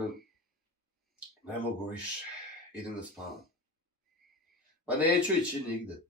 umoran. Ne mogu više. Idem da spavam. Pa neću ići nigde.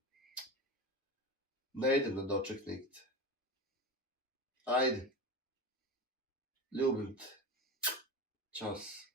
Ne idem na doček nigde. Ajde. Ljubim te. Ćao se.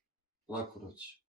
Laku noć.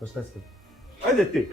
Pa šta si? Ajde ti.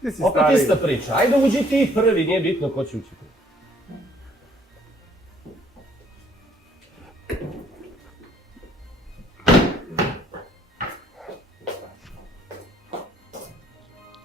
Ti si Opet stariji. ista priča. Ajde uđi ti prvi, nije bitno ko će ući prvi.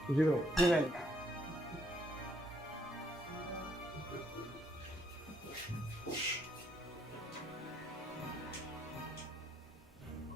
Živjeli. Živjeli.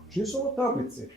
Čije su ovo tablice?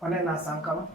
One na sankama.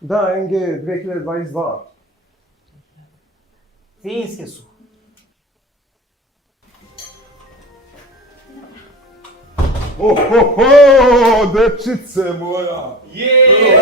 Da, NG 2022. Finske su. Ohoho, dečice moja! Jeste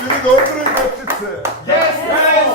bili dobri, dečice?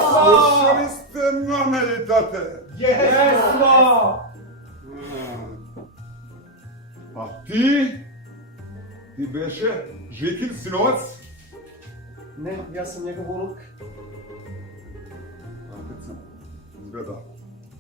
Slušali ste mame i tate? A ti? Ti beše Žikin sinovac? Ne, ja sam njegov unuk. Opet sam izgleda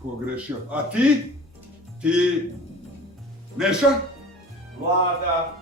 ko grešio. A ti? Ti? Neša? Vlada.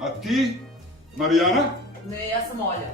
A ti? Marijana? Ne, ja sam Olja.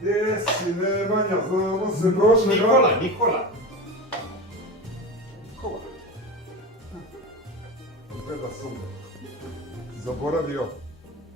Gdje si Nemanja, znamo se prošle godine. Nikola. Izgleda sam zaboravio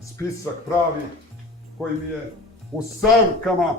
spisak pravi koji mi je u savkama.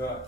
Ja.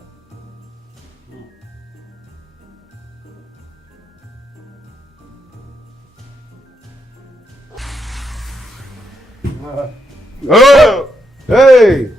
Ej,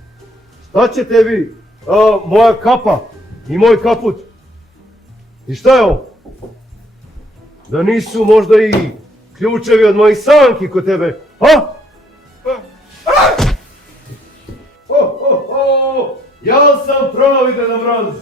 šta ćete vi? Moja kapa i moj kaput. I šta je ovo? Da nisu možda i ključevi od mojih sanki kod tebe, ha? Ja sam pravi Deda Mraz.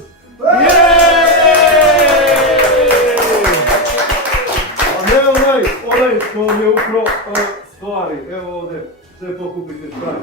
A ne onaj što mi je ukrao stvari. Evo ovdje, sve pokupite stvari.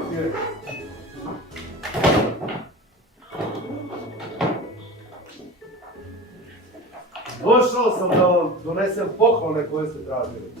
Došao sam da vam donesem pohvale koje ste tražili.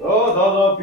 Da,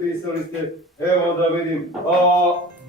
pisali ste. Evo da vidim.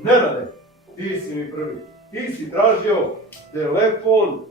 Nenade, ti si mi prvi. Ti si tražio telefon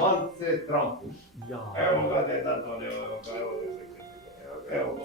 Mance Trampuš. Evo ga, deda, evo ga.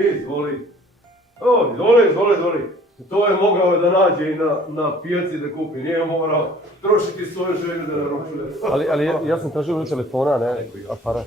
Izvoli. To je mogao da nađe i na pijaci da kupi, nije morao trošiti svoje želje da naručuje. Ali ja sam tražio u telefona, ne aparat.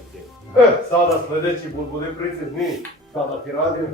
Sada sljedeći put bude precizni, sada ti radim.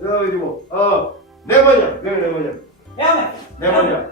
Da vidimo. Nemanja, gdje je Nemanja? Nemanja,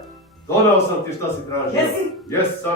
donao sam ti šta si tražio. Jesi?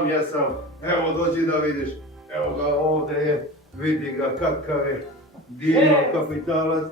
Jesam. Evo dođi da vidiš. Evo ga ovdje je, vidi ga kakav je divno kapitalac.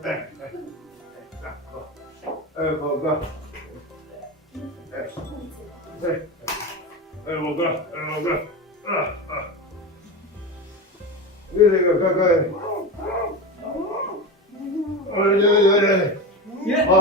Evo ga. Evo ga. Vidi ga kakav je.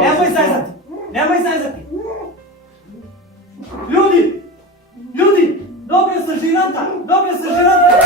Nemoj zezati! Nemoj zezati! Ljudi! Ljudi! Dobio sam žiranta! Dobio sam žiranta!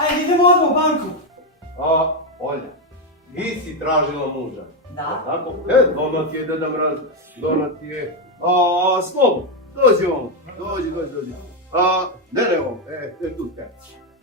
Ajde, idemo odmah u banku! Olja, ti si tražila muža. Da. Tako? Doma ti je Deda Mraz, doma ti je... Slobo, dođi ovo, dođi. Ne ovo, tu te.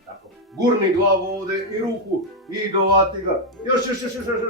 Tako. Gurni glavu ovdje i ruku i dovati ga. Još,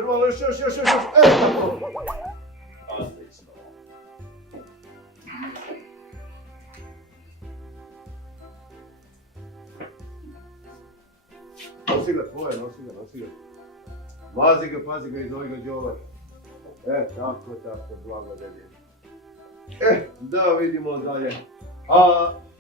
malo, još. Tako. Odlično. Nosi ga tvoje, nosi ga. Vazi ga, pazi ga i zove ga Đole. Tako, blagodelje. Da vidimo dalje.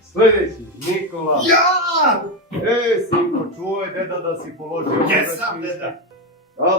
Sljedeći, Nikola. Ja! Sinko, čuvaj deda da si položio. Jesam, deda. Da.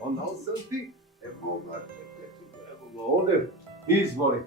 Onda sam ti. Evo ga, ovdje. Izvoli.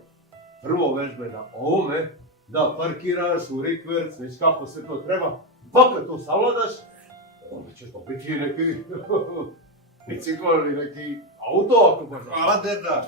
Prvo vežbe na ovome, da parkiraš u rikverc, već kako se to treba. Pa kad to savladaš, onda ćeš dobiti neki bicikl ili neki auto ako baš. Hvala, deda.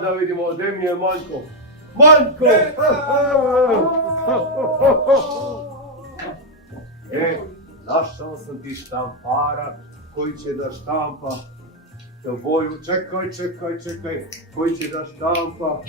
Da vidimo, gdje mi je Manjko? Manjko! Našao sam ti štampara koji će da štampa tvoju, čekaj, koji će da štampa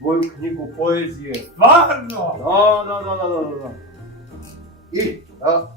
moju knjigu poezije. Stvarno? Da. I,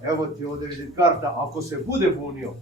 evo ti ovdje vidim karta, ako se bude bunio,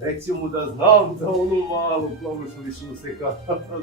reci mu da znam za onu malu plomušu i šuseka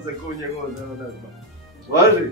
za koju njegova zelo ne zna. Važi?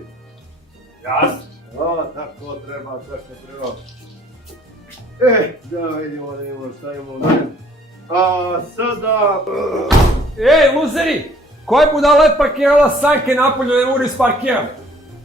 Jasno. Tako treba. Da vidimo šta imamo dalje. Sada... Ej, luzeri! Koja budala je parkirala sanke napolju jer uri sparkiram?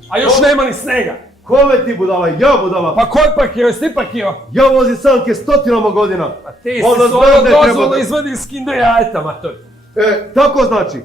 A još nema ni snega! Kome ti budala? Ja budala! Pa ko je parkirao? Jesi ti parkirao? Ja vozim sanke stotinama godina! Pa ti Onda si znam svoju da je dozvolu treba- izvadi iz kinder jajeta, mator. Tako znači,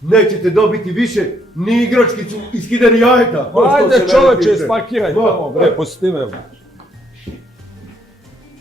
nećete dobiti više ni igračkicu iz Kinder jajeta. Ajde čoveče, sparkiraj tamo, bre, pusti me.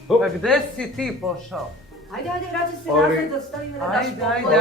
Pa gde si ti pošao? Ajde, vraćaj se Ali- nazad da stavim da daš Ajde, pokoj.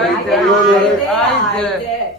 ajde.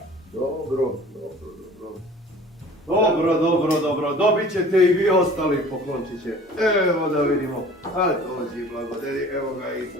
Dobro, dobit ćete i vi ostali poklončiće. Evo da vidimo. Dođi blagodeli, evo ga i to.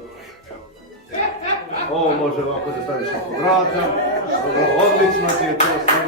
Ovo može ovako da staviš oko vrata. Odlično ti je to sve.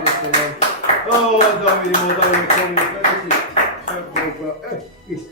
Ovo da vidimo da li je komu sljedeći. Isto.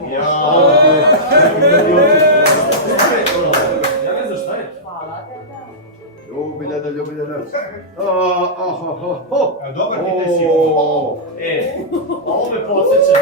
Hvala. Ljubi deda. Dobar ti te si. Ovo me podsjeća.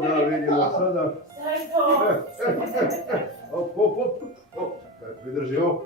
Da vidimo sada. Pridrži ovo.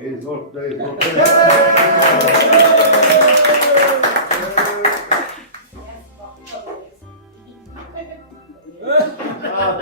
Izvolite.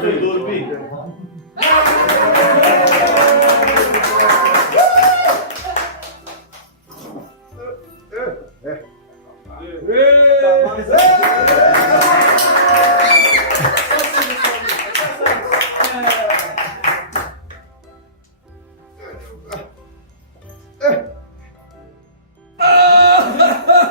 To je Durbi. No.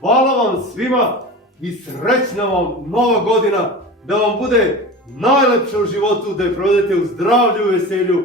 Hvala vam svima i srećna vam nova godina, da vam bude najlepša u životu, da je provedete u zdravlju, veselju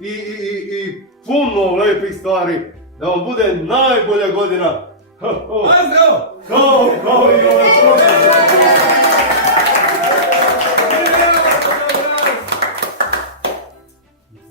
i puno lepih stvari, da vam bude najbolja godina. Aj zdravo! Kao i ovaj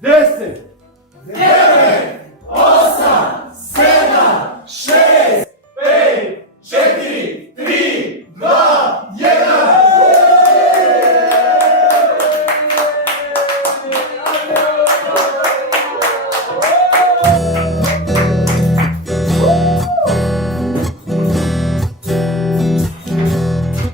Deset!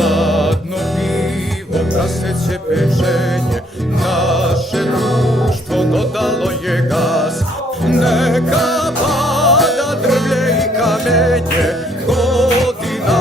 Ladno pivo, praseće pečenje, naše društvo dodalo je gas. Neka pada drvlje i kamenje, godina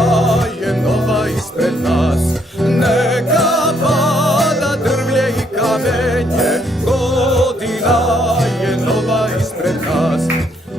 je nova ispred nas. Neka pada drvlje i kamenje, godina je nova ispred nas.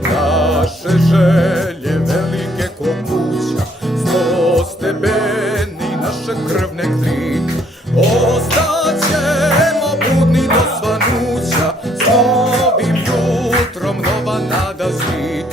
Naše želje velike ko kuća, sto stepeni naše krvne krik. Ostaćemo budni do svanuća, s novim jutrom nova nada zri.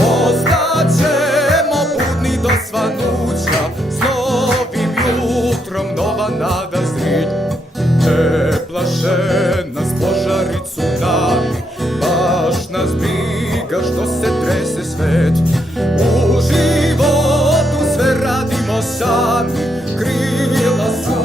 Ostaćemo budni do svanuća, s novim jutrom nova nada zri. Ne plaše nas požari tsunami, baš nas briga što se trese svet. U životu sve radimo sami, krila su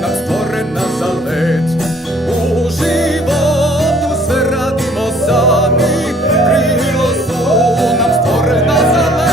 nam stvorena za let. U životu sve radimo sami, krila su nam stvorena za let.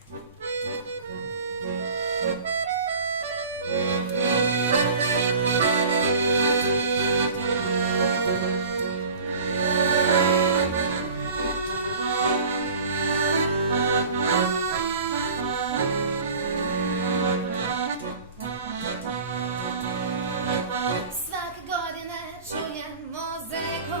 Svake godine čujem muziku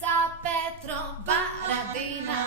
sa Petrom Baradina,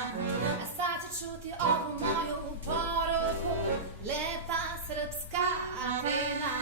a sad ću čuti ovu moju poruku, lijepa srpska Atina.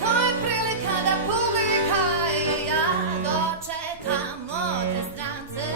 To je prilika da publika i ja dočekamo te strance.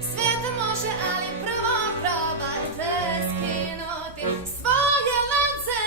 Svijet može, ali prvo probajte skinuti svoje lance.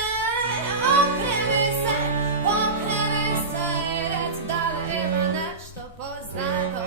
Okreni se i reci da li ima nešto poznato.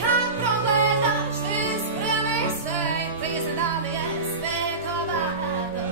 Kad progledaš i spremi se i priznaj da li je svetovato.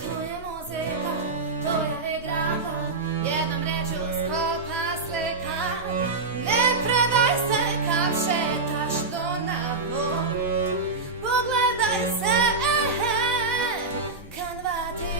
Tu je muzika, tu je igrata, jednom rečju skopa slika. Ne predaj se kad šetaš Dunavom, pogledaj se kad vati.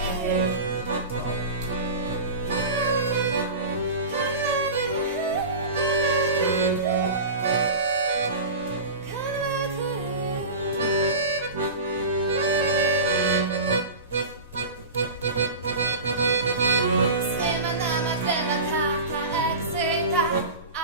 Svima nama treba taka egzita,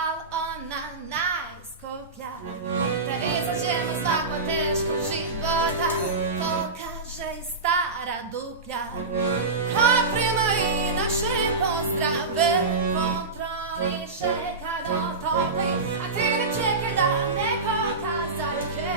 al ona najskuplja. Da izađemo iz ovako teškog života, to kaže i stara duplja. Koja prima i naše pozdrave, kontroliše kad otopi, a ti ne čekaj da neko kazaljke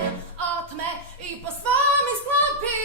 otme i po svom isklopi.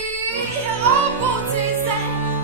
Obuci se,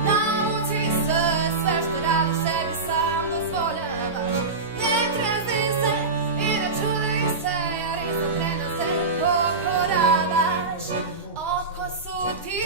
nauči se, sve što radiš sebi sam dozvoljavaš. Ne trezni se i ne čudi se, jer izokreno se pokoravaš. Oko su ti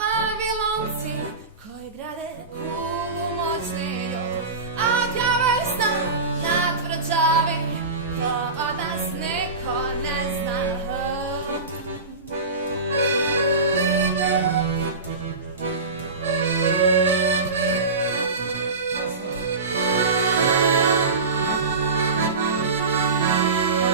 Babilonci koji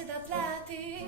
će da plati,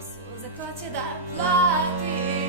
suze ko će da plati.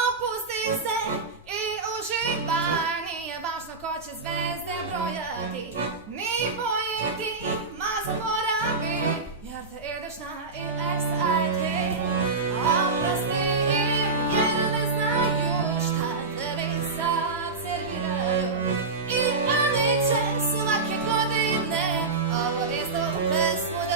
Opusti se i uživaj, nije važno ko će zvezde brojati, ni pojeti, ma zaboravi, jer te ideš na EXIT.